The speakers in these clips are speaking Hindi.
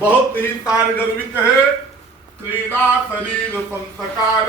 बहुत ही तारगर्वित है। क्रीड़ा शरीर संस्कार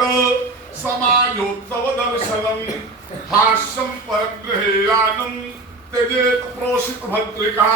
समाजोत्सव दर्शनम हास्यम परग्रहेयानम तेजेत प्रोषित भद्रिका।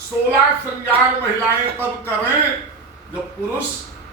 16 श्रृंगार महिलाएं तब करें जब पुरुष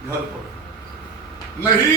घर पर नहीं।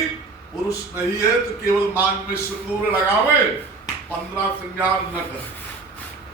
पुरुष नहीं है तो केवल मांग में सिंदूर लगावे, 15 श्रृंगार न करे।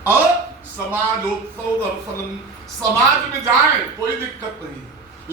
और समाजोत्सव दर्शनम, समाज में जाए कोई दिक्कत नहीं,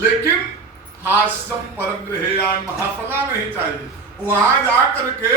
लेकिन हास्यम परग्रहेयान, हंसना नहीं चाहिए। वहां जाकर के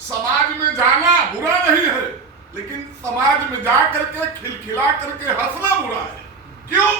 समाज में जाना बुरा नहीं है, लेकिन समाज में जा करके खिलखिला करके हंसना बुरा है। क्यों?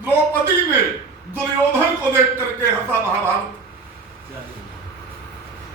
द्रौपदी ने दुर्योधन को देख करके हंसा महाभारत।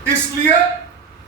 इसलिए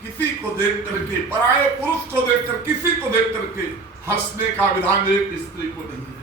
किसी को देख करके, पराये पुरुष को देखकर, किसी को देख करके हंसने का विधान एक स्त्री को नहीं है।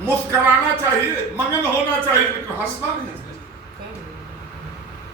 मुस्कुराना चाहिए, मगन होना चाहिए, लेकिन हंसना नहीं चाहिए।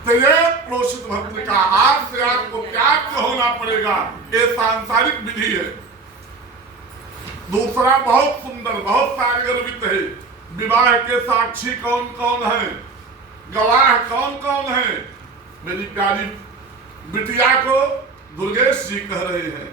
तो ये प्रोषित भक्त का आज से आपको त्याग होना पड़ेगा, ये सांसारिक विधि है। दूसरा बहुत सुंदर, बहुत तारगर्वित है। विवाह के साक्षी कौन कौन है, गवाह कौन कौन है? मेरी प्यारी बिटिया को दुर्गेश जी कह रहे हैं।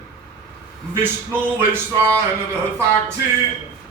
विष्णु वैश्वानर साक्षी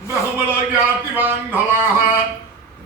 ब्रह्मण ज्ञातिवान भवाः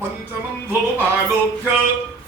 पंचमं ध्रुवमालोक्य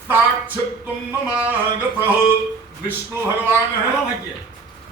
साक्षित्वं ममागतः। विष्णु भगवान है,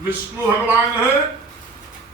विष्णु भगवान है,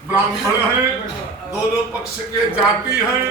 ब्राह्मण है, दोनों पक्ष के जाति हैं,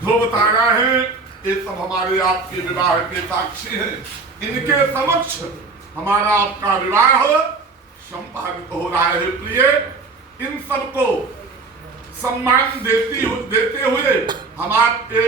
ध्रुव तारा है, ये सब हमारे आपके विवाह के साक्षी हैं। इनके समक्ष हमारा आपका विवाह संपादित हो रहा है। प्रिय, इन सबको सम्मान देते हुए हम आपके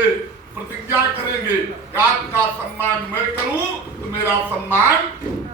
प्रतिज्ञा करेंगे कि आपका सम्मान मैं करूं तो मेरा सम्मान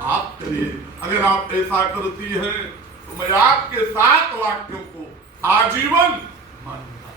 आप करिए। अगर आप ऐसा करती हैं तो मैं आपके 7 वाक्यों को आजीवन मानूंगा।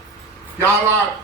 क्या बात!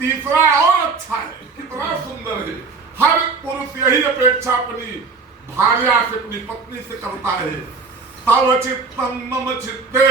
तीसरा और अच्छा है, कितना सुंदर है। हर पुरुष यही अपेक्षा अपनी भार्या से, अपनी पत्नी से करता है। तव चित्तम मम चित्ते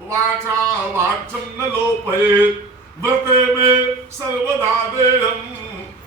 वाचा वाचम न लोपयेत् व्रते में सर्वदा देहम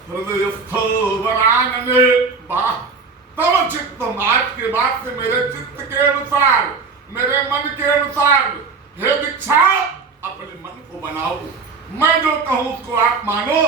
हृदयस्थ वरानने। वाह! तव चित्तम, आज के बाद से मेरे चित्त के अनुसार, मेरे मन के अनुसार हे दीक्षा अपने मन को बनाओ। मैं जो कहूं उसको आप मानो।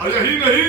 और यही नहीं,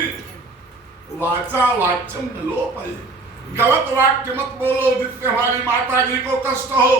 वाचा वाचम न लोपयेत्, गलत वाक्य मत बोलो जिससे हमारी माता जी को कष्ट हो,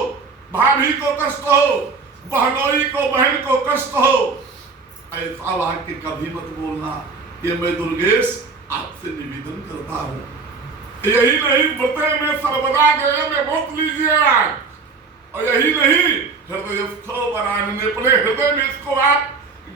भाभी को कष्ट हो, बहनोई को, बहन को कष्ट हो। ऐसा वाक्य कभी मत बोलना। ये मैं दुर्गेश आपसे निवेदन करता हूँ। यही नहीं, व्रते में सर्वदा देह में मोत लीजिए आज। और यही नहीं, हृदयस्थ वरानने, अपने हृदय में इसको आप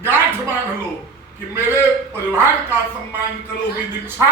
गांठ बांध लो कि मेरे परिवार का सम्मान करोगी दीक्षा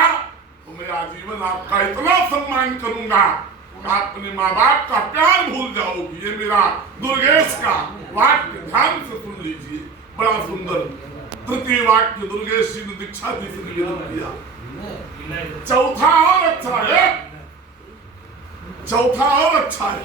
तो मैं आजीवन आपका इतना सम्मान करूंगा आप अपने माँ बाप का प्यार भूल जाओगी। ये मेरा दुर्गेश का वाक्य ध्यान से सुन लीजिए, बड़ा सुंदर। तृतीय वाक्य दुर्गेश जी ने दीक्षा जी से निवेदन किया। चौथा और अच्छा है, चौथा और अच्छा है।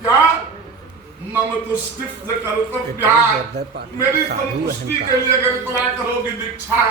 क्या? मम तुष्टि कर्तव्या, मेरी संतुष्टि के लिए अगर इतना करोगी दीक्षा।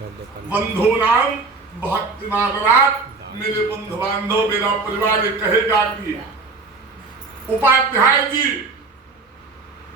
बंधु नाम भक्ति नागरात, मेरे बंधु बांधव, मेरा परिवार ये कहेगा कि उपाध्याय जी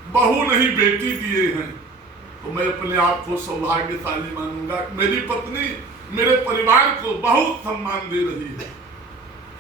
बहू नहीं बेटी दिए हैं, तो मैं अपने आप को सौभाग्यशाली मानूंगा। मेरी पत्नी मेरे परिवार को बहुत सम्मान दे रही है।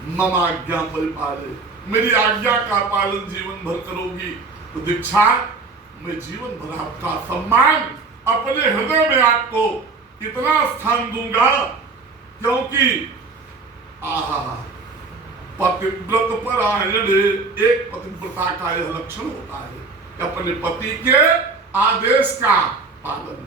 मम आज्ञा परिपाले, मेरी आज्ञा का पालन जीवन भर करोगी तो दीक्षा मैं जीवन भर आपका सम्मान अपने हृदय में आपको इतना स्थान दूंगा। क्योंकि आहा, पतिव्रत परायण, एक पतिव्रता का यह लक्षण होता है कि अपने पति के आदेश का पालन।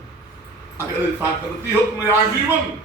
अगर ऐसा करती हो तो मैं आजीवन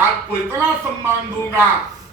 आपको इतना सम्मान दूंगा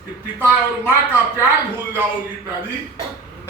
कि पिता और माँ का प्यार भूल जाओगी प्यारी।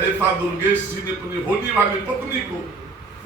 ऐसा दुर्गेश जी ने अपनी होने वाली पत्नी को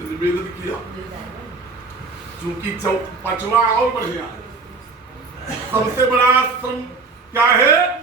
निवेदन किया। चूंकि 5वां और बढ़िया है। सबसे बड़ा आश्रम क्या है?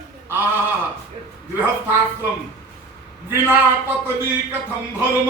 गृहस्थाश्रम। बिना पत्नी कथम धर्म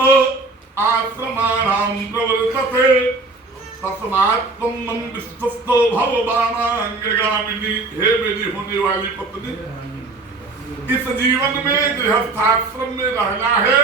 आश्रमाणाम प्रवर्तते। तस्मात् तुम मम विस्तुतो भव वामांगगामिनी। हे मेरी होने वाली पत्नी, इस जीवन में गृहस्थाश्रम में रहना है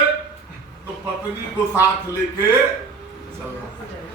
तो पत्नी को साथ लेके चलना है।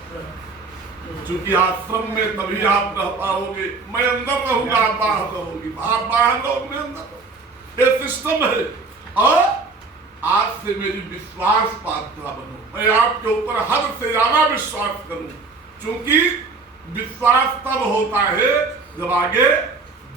चूंकि आश्रम में तभी आप रह पाओगे। मैं अंदर रहूंगा, आप बाहर रहोगी, आप बाहर रहोगे, मैं अंदर रहूंगा। ये सिस्टम है। और आज से मेरी विश्वास पात्रा बनो, मैं आपके ऊपर हद से ज्यादा विश्वास करूं। क्योंकि विश्वास तब होता है जब आगे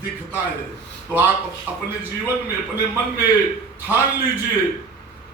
दिखता है। तो आप अपने जीवन में, अपने मन में ठान लीजिए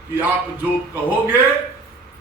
कि आप जो कहोगे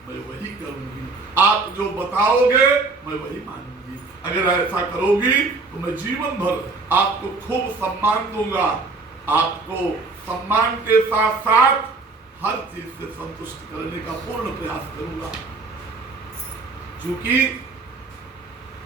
मैं वही करूंगी, आप जो बताओगे मैं वही मानूंगी। अगर ऐसा करोगी तो मैं जीवन भर आपको खूब सम्मान दूंगा, आपको सम्मान के साथ साथ हर चीज से संतुष्ट करने का पूर्ण प्रयास करूंगा। क्योंकि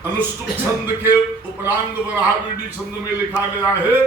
अनुष्टुप छंद के उपरांत वराहमिणी छंद में लिखा गया है,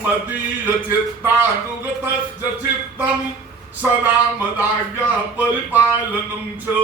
मदीय चित्तानुगत चित्तम सदा मदाज्ञा परिपालनम च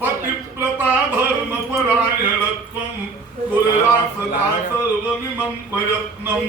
पतिव्रता धर्म परायणत्वम कुर्या सदा सर्वमिमं प्रयत्नम।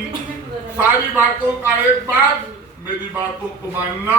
सारी बातों का एक बात, मेरी बातों को मानना,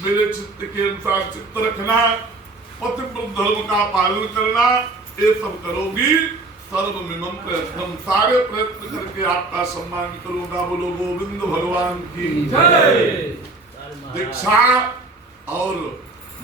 मेरे चित्त के अनुसार चित्त रखना, पतिव्रत धर्म का पालन करना, ये सब करोगी सर्वमिमं प्रयत्नम, सारे प्रयत्न करके आपका सम्मान करूंगा। बोलो गोविंद भगवान की जय। दीक्षा और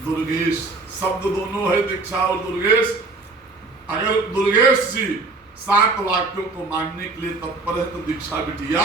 दुर्गेश शब्द दोनों है, दीक्षा और दुर्गेश। अगर दुर्गेश जी 7 वाक्यों को मानने के लिए तत्पर है तो दीक्षा बिटिया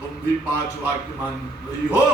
तुम भी 5 वाक्य मान रही हो।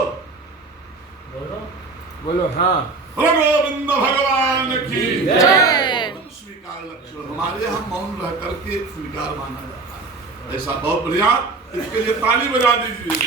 बोलो हाँ। गोविंद भगवान की जय। स्वीकार लक्ष्य हमारे यहाँ मौन रह करके स्वीकार माना जाता है। ऐसा बहुत बढ़िया, इसके लिए ताली बजा दीजिए।